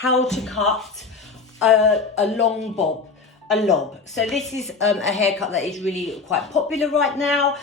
how to cut a long bob, a lob. So this is a haircut that is really quite popular right now.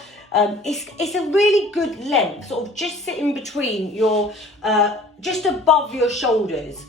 It's a really good length, sort of just sitting between your, just above your shoulders.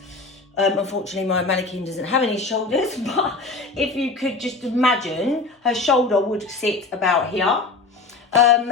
Unfortunately, my mannequin doesn't have any shoulders, but if you could just imagine, her shoulder would sit about here.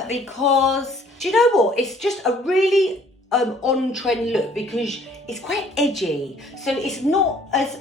Because, do you know what? It's just a really on-trend look because it's quite edgy. So it's not as,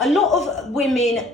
a lot of women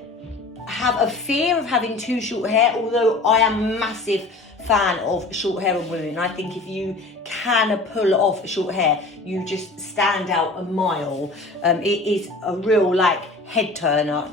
have a fear of having too short hair, although I am a massive fan of short hair on women. I think if you can pull off short hair, you just stand out a mile. It is a real like head turner,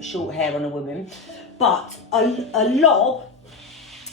short hair on a woman. But a lob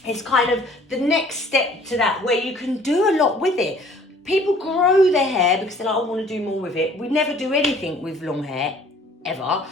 is kind of the next step to that, where you can do a lot with it. People grow their hair because they're like, I want to do more with it. We never do anything with long hair, ever.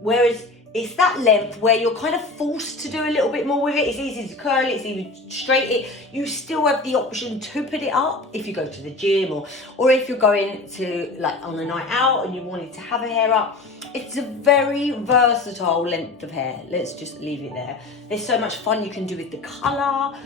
Whereas it's that length where you're kind of forced to do a little bit more with it. It's easy to curl it, it's easy to straight it. You still have the option to put it up if you go to the gym or if you're going to like on a night out and you wanted to have a hair up. It's a very versatile length of hair. Let's just leave it there. There's so much fun you can do with the colour.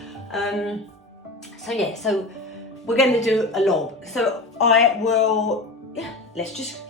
So we're going to do a lob. So I will, let's just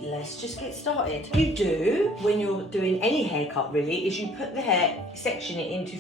get started. What you do when you're doing any haircut really is you put the hair, section it into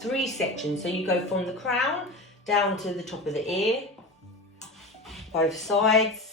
3 sections. So you go from the crown down to the top of the ear, both sides.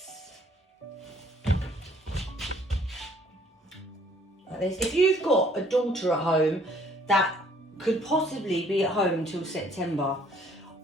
Like this. If you've got a daughter at home that could possibly be at home till September,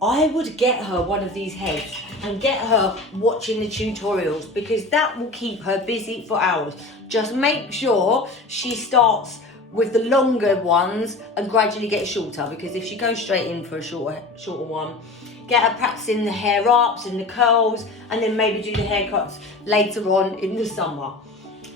I would get her one of these heads and get her watching the tutorials because that will keep her busy for hours. Just make sure she starts with the longer ones and gradually get shorter, because if she goes straight in for a shorter one, get her practicing the hair ups and the curls and then maybe do the haircuts later on in the summer.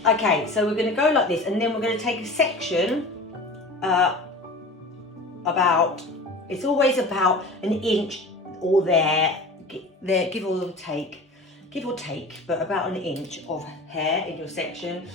Okay, so we're going to go like this and then we're going to take a section about, it's always about an inch or there, give or take, but about an inch of hair in your section.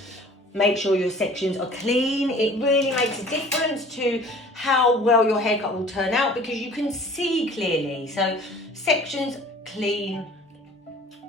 Make sure your sections are clean. It really makes a difference to how well your haircut will turn out because you can see clearly. So sections clean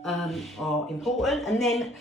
are important. And then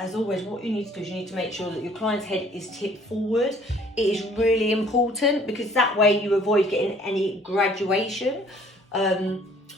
as always, what you need to do is you need to make sure that your client's head is tipped forward. It is really important because that way you avoid getting any graduation.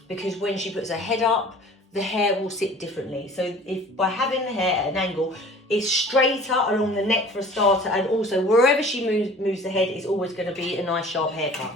Because when she puts her head up, the hair will sit differently. So if by having the hair at an angle, it's straighter along the neck for a starter, and also wherever she moves the head is always going to be a nice sharp haircut.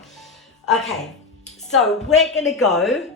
Okay, so we're going to go.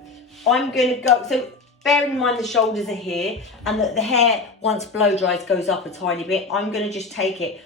I'm going to go. So bearing in mind the shoulders are here and that the hair, once blow dries, goes up a tiny bit, I'm going to just take it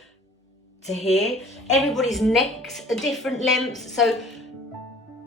to here. Everybody's necks are different lengths, so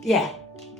yeah,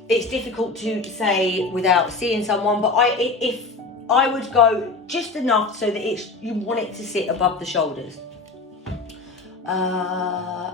it's difficult to say without seeing someone, but if I would go just enough so that you want it to sit above the shoulders. Yeah,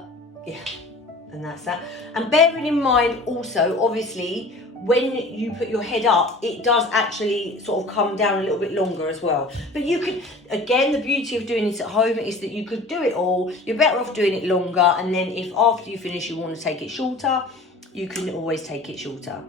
and that's that. And bearing in mind also, obviously, when you put your head up, it does actually sort of come down a little bit longer as well. But you could, again, the beauty of doing this at home is that you could do it all. You're better off doing it longer, and then if after you finish you want to take it shorter, you can always take it shorter.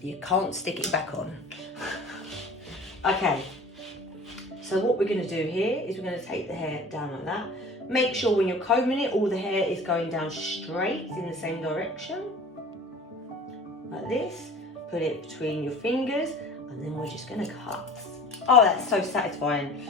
You can't stick it back on. Okay, so what we're going to do here is we're going to take the hair down like that. Make sure when you're combing it, all the hair is going down straight in the same direction. Like this. Put it between your fingers, and then we're just going to cut. Oh, that's so satisfying.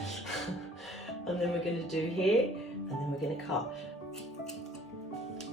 And then we're going to do here, and then we're going to cut.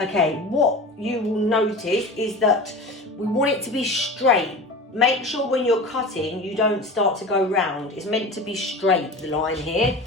Okay, what you will notice is that we want it to be straight. Make sure when you're cutting, you don't start to go round. It's meant to be straight, the line here.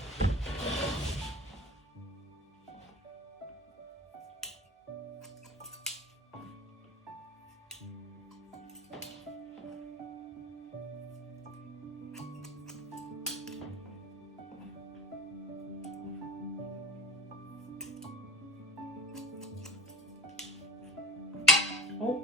Oh.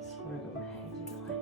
Sorry, I got my head in the way.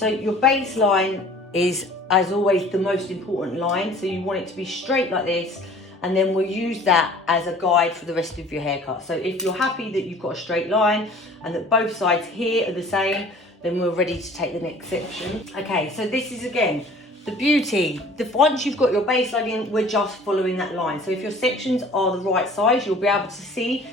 So your baseline is, as always, the most important line. So you want it to be straight like this, and then we'll use that as a guide for the rest of your haircut. So if you're happy that you've got a straight line and that both sides here are the same, then we're ready to take the next section. Okay, so this is, again, the beauty. Once you've got your baseline in, we're just following that line. So if your sections are the right size, you'll be able to see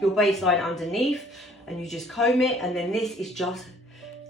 your baseline underneath, and you just comb it, and then this is just,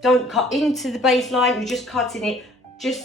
don't cut into the baseline, you're just cutting it just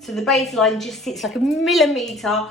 so the baseline just sits like a millimetre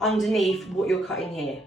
underneath what you're cutting here.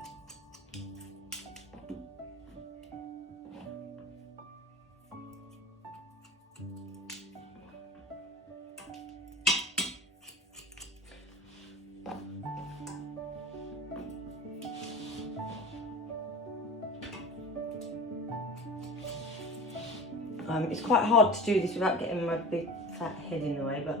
It's quite hard to do this without getting my big fat head in the way, but...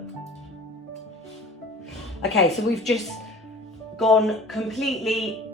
Okay, so we've just gone completely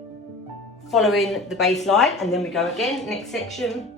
following the baseline, and then we go again, next section.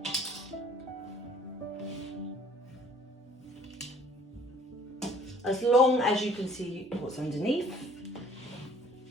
As long as you can see what's underneath.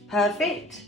Perfect.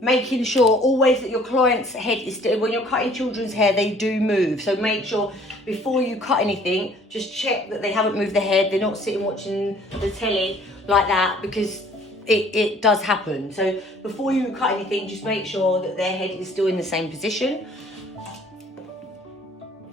Making sure always that your client's head is still, when you're cutting children's hair, they do move. So make sure before you cut anything, just check that they haven't moved their head, they're not sitting watching the telly like that, because it does happen. So before you cut anything, just make sure that their head is still in the same position.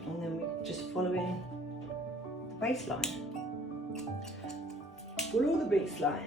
And then we're just following the baseline. Follow the baseline.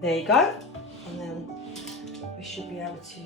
There you go, and then we should be able to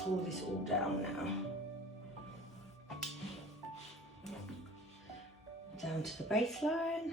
pull this all down now. Down to the baseline.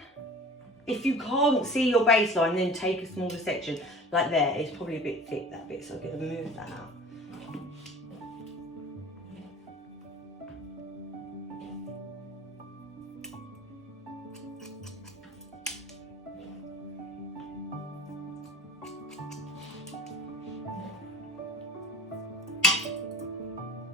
If you can't see your baseline, then take a smaller section. Like there, it's probably a bit thick, that bit, so I'm going to move that out.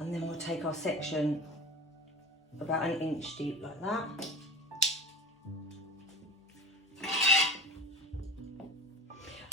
And then we'll take our section about 1 inch deep like that.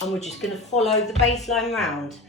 And we're just going to follow the baseline round.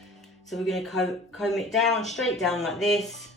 So we're going to comb it down, straight down like this.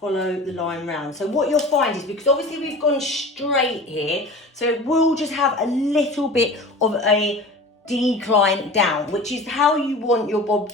Follow the line round. So what you'll find is, because obviously we've gone straight here, so it will just have a little bit of a decline down, which is how you want your bob.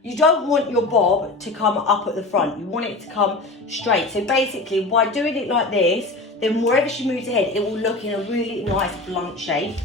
You don't want your bob to come up at the front. You want it to come straight. So basically, by doing it like this, then wherever she moves her head, it will look in a really nice blunt shape.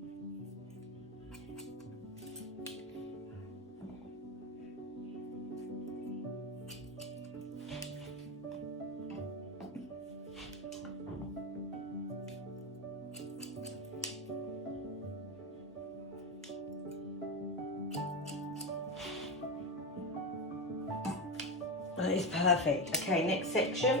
That is perfect. Okay, next section.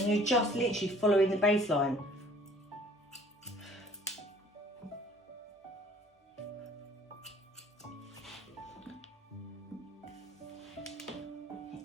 And you're just literally following the baseline.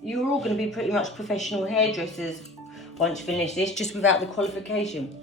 You're all going to be pretty much professional hairdressers once you finish this, just without the qualification.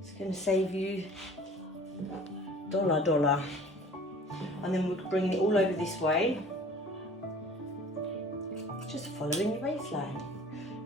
It's going to save you $1. And then we're bringing it all over this way. Just following your waistline.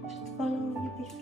Just follow your waistline.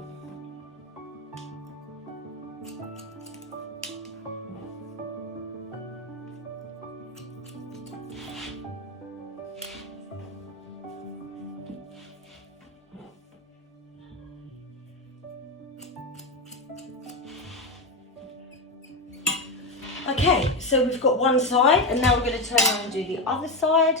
Okay, so we've got one side, and now we're going to turn around and do the other side.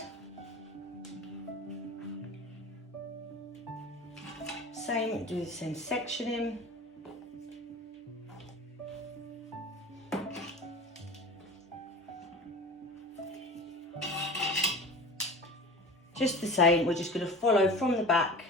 Same, do the same sectioning. Just the same, we're just going to follow from the back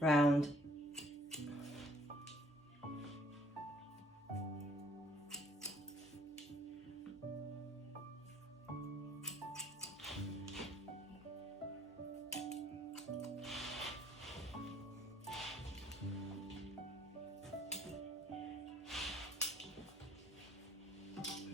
round.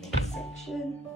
Next section.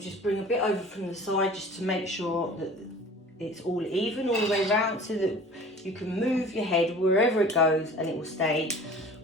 Just bring a bit over from the side just to make sure that it's all even all the way around, so that you can move your head wherever it goes and it will stay.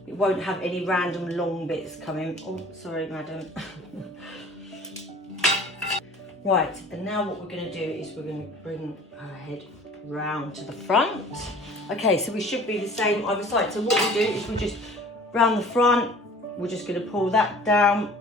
It won't have any random long bits coming. Oh, sorry, madam. Right, and now what we're going to do is we're going to bring our head round to the front. Okay, so we should be the same either side. So what we do is we just round the front. We're just going to pull that down,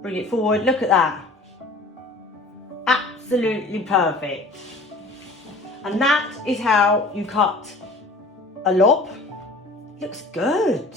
bring it forward. Look at that. Absolutely perfect. And that is how you cut a lob. Looks good.